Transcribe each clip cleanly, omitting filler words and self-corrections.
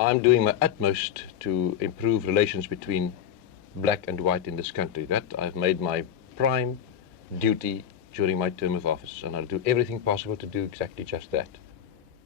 I'm doing my utmost to improve relations between black and white in this country. That I've made my prime duty during my term of office, and I'll do everything possible to do exactly just that.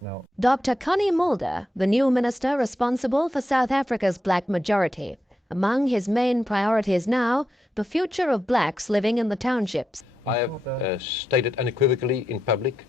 Now, Dr. Connie Mulder, the new minister responsible for South Africa's black majority. Among his main priorities now, the future of blacks living in the townships. I have stated unequivocally in public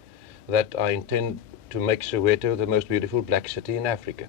that I intend to make Soweto the most beautiful black city in Africa.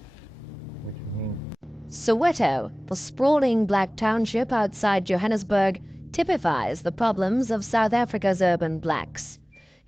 which means Soweto, the sprawling black township outside Johannesburg, typifies the problems of South Africa's urban blacks.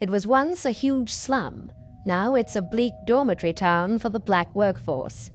It was once a huge slum. Now it's a bleak dormitory town for the black workforce.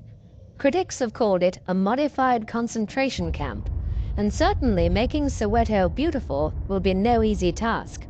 Critics have called it a modified concentration camp, and certainly making Soweto beautiful will be no easy task.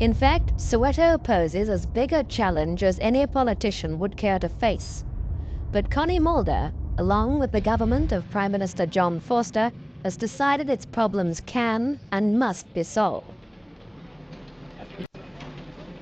In fact, Soweto poses as big a challenge as any politician would care to face. But Connie Mulder, along with the government of Prime Minister John Vorster, has decided its problems can and must be solved.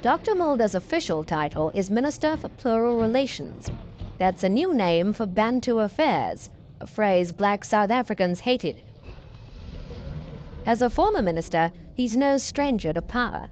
Dr. Mulder's official title is Minister for Plural Relations. That's a new name for Bantu affairs, a phrase black South Africans hated. As a former minister, he's no stranger to power.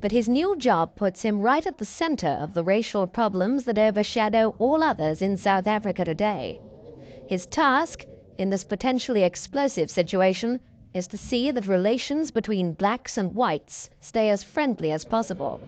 But his new job puts him right at the center of the racial problems that overshadow all others in South Africa today. His task, in this potentially explosive situation, is to see that relations between blacks and whites stay as friendly as possible.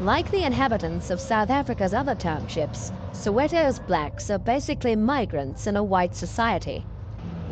Like the inhabitants of South Africa's other townships, Soweto's blacks are basically migrants in a white society.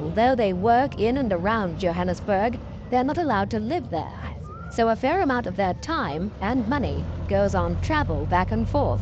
Although they work in and around Johannesburg, they're not allowed to live there. So a fair amount of their time and money goes on travel back and forth.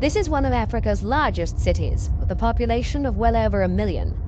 This is one of Africa's largest cities, with a population of well over 1 million.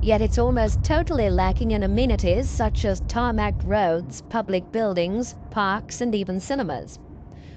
Yet it's almost totally lacking in amenities such as tarmacked roads, public buildings, parks, and even cinemas.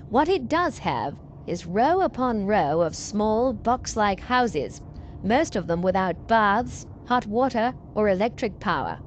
What it does have is row upon row of small, box-like houses, most of them without baths, hot water, or electric power.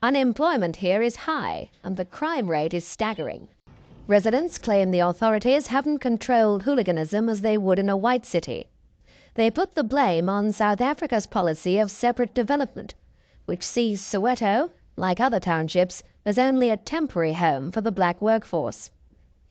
Unemployment here is high, and the crime rate is staggering. Residents claim the authorities haven't controlled hooliganism as they would in a white city. They put the blame on South Africa's policy of separate development, which sees Soweto, like other townships, as only a temporary home for the black workforce.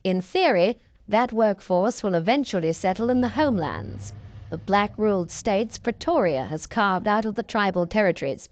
In theory, that workforce will eventually settle in the homelands, the black-ruled states Pretoria has carved out of the tribal territories.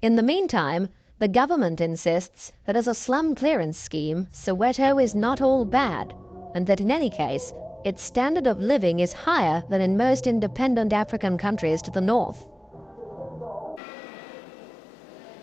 In the meantime, the government insists that as a slum clearance scheme, Soweto is not all bad, and that in any case, its standard of living is higher than in most independent African countries to the north.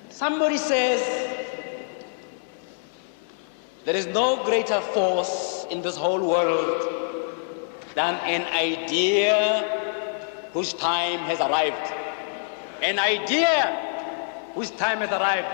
Somebody says there is no greater force in this whole world than an idea whose time has arrived. An idea whose time has arrived.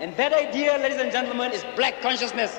And that idea, ladies and gentlemen, is black consciousness,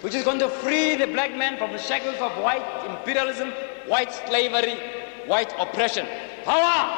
which is going to free the black man from the shackles of white imperialism, white slavery, white oppression. Power!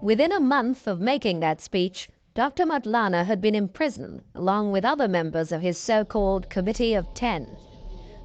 Within a month of making that speech, Dr. Matlana had been imprisoned, along with other members of his so-called Committee of 10.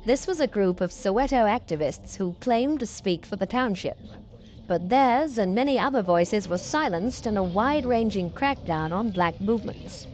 This was a group of Soweto activists who claimed to speak for the township. But theirs and many other voices were silenced in a wide-ranging crackdown on black movements.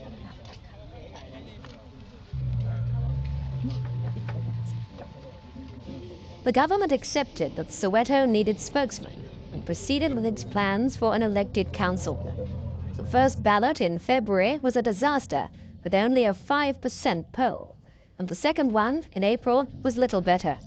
The government accepted that Soweto needed spokesmen and proceeded with its plans for an elected council. The first ballot in February was a disaster, with only a 5% poll, and the second one, in April, was little better.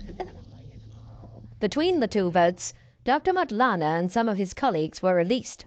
Between the two votes, Dr. Matlana and some of his colleagues were released.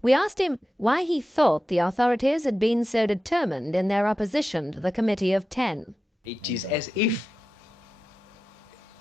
We asked him why he thought the authorities had been so determined in their opposition to the Committee of 10. It is as if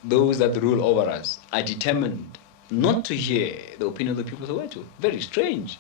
those that rule over us are determined not to hear the opinion of the people of Soweto. Very strange.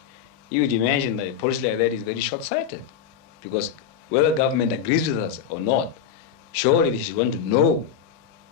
You would imagine that a policy like that is very short-sighted, because whether government agrees with us or not, surely they should want to know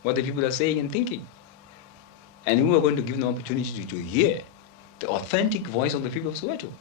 what the people are saying and thinking. And we were going to give them opportunity to hear the authentic voice of the people of Soweto.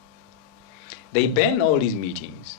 They banned all these meetings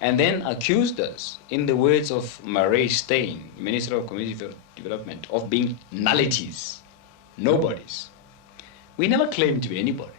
and then accused us, in the words of Murray Stein, Minister of Community Development, of being nullities, nobodies. We never claimed to be anybody.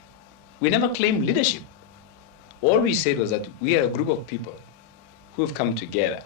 We never claimed leadership. All we said was that we are a group of people who have come together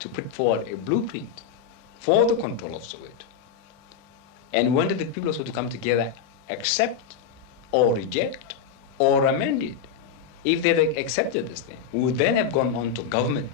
to put forward a blueprint for the control of Soweto. And we wanted the people also to come together, accept or reject or amend it. If they had accepted this thing, we would then have gone on to government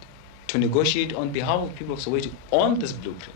to negotiate on behalf of the people of Soweto on this blueprint.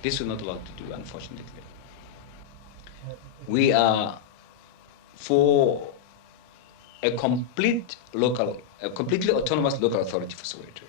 This we're not allowed to do, unfortunately. We are for a completely autonomous local authority for Soweto.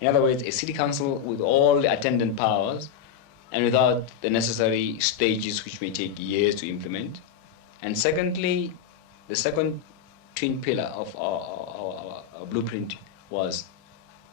In other words, a city council with all the attendant powers and without the necessary stages which may take years to implement. And secondly, the second twin pillar of our blueprint was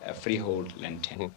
a freehold land tenure.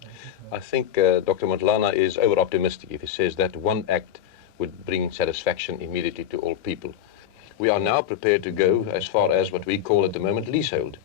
I think Dr. Matlana is over-optimistic if he says that one act would bring satisfaction immediately to all people. We are now prepared to go as far as what we call at the moment leasehold,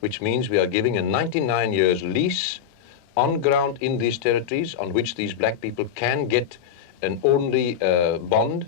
which means we are giving a 99 years lease on ground in these territories on which these black people can get an ordinary bond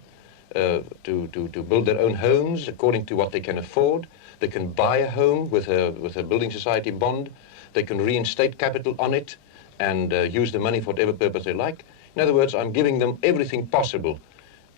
to build their own homes according to what they can afford. They can buy a home with a building society bond. They can reinstate capital on it and use the money for whatever purpose they like. In other words, I'm giving them everything possible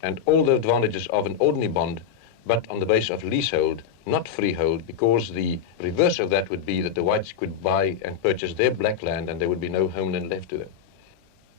and all the advantages of an ordinary bond, but on the basis of leasehold, not freehold, because the reverse of that would be that the whites could buy and purchase their black land and there would be no homeland left to them.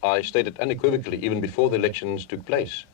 I stated unequivocally, even before the elections took place,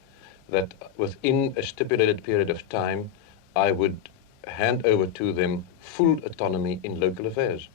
that within a stipulated period of time, I would hand over to them full autonomy in local affairs.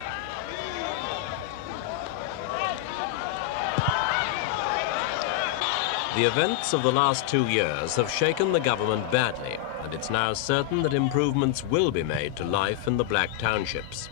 The events of the last 2 years have shaken the government badly, and it's now certain that improvements will be made to life in the black townships.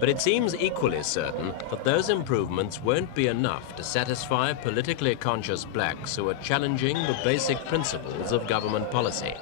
But it seems equally certain that those improvements won't be enough to satisfy politically conscious blacks who are challenging the basic principles of government policy.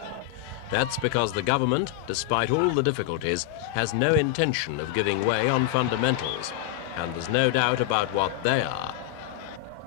That's because the government, despite all the difficulties, has no intention of giving way on fundamentals, and there's no doubt about what they are.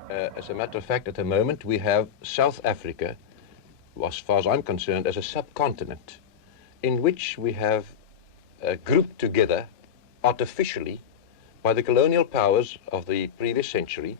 As a matter of fact, at the moment, we have South Africa, as far as I'm concerned, as a subcontinent, in which we have grouped together artificially by the colonial powers of the previous century,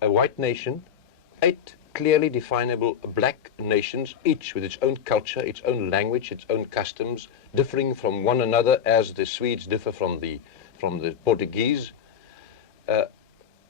a white nation, 8 clearly definable black nations, each with its own culture, its own language, its own customs, differing from one another as the Swedes differ from the Portuguese,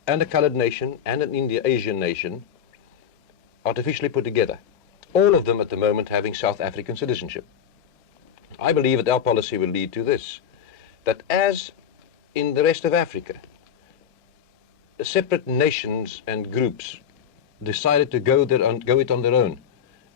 and a colored nation and an Asian nation artificially put together. All of them at the moment having South African citizenship. I believe that our policy will lead to this, that as in the rest of Africa, separate nations and groups decided to go it on their own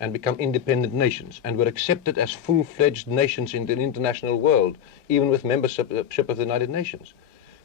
and become independent nations and were accepted as full-fledged nations in the international world, even with membership of the United Nations.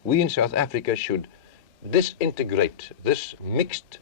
We in South Africa should disintegrate this mixed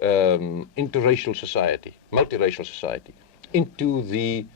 interracial society, multiracial society, into the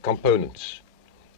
components,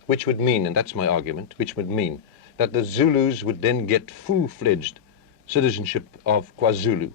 which would mean, and that's my argument, which would mean that the Zulus would then get full-fledged citizenship of KwaZulu,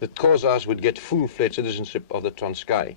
the Xhosas would get full-fledged citizenship of the Transkei,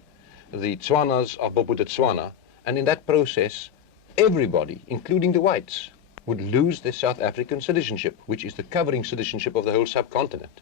the Tswanas of Bophuthatswana, and in that process, everybody, including the whites, would lose their South African citizenship, which is the covering citizenship of the whole subcontinent.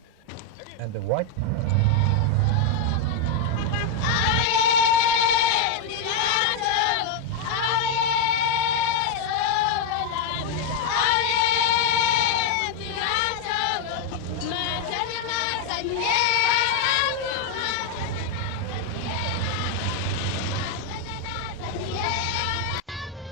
And the white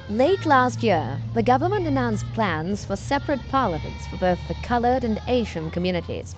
Late last year, the government announced plans for separate parliaments for both the coloured and Asian communities.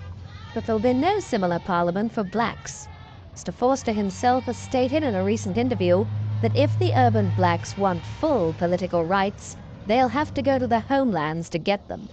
But there'll be no similar parliament for blacks. Mr. Forster himself has stated in a recent interview that if the urban blacks want full political rights, they'll have to go to their homelands to get them.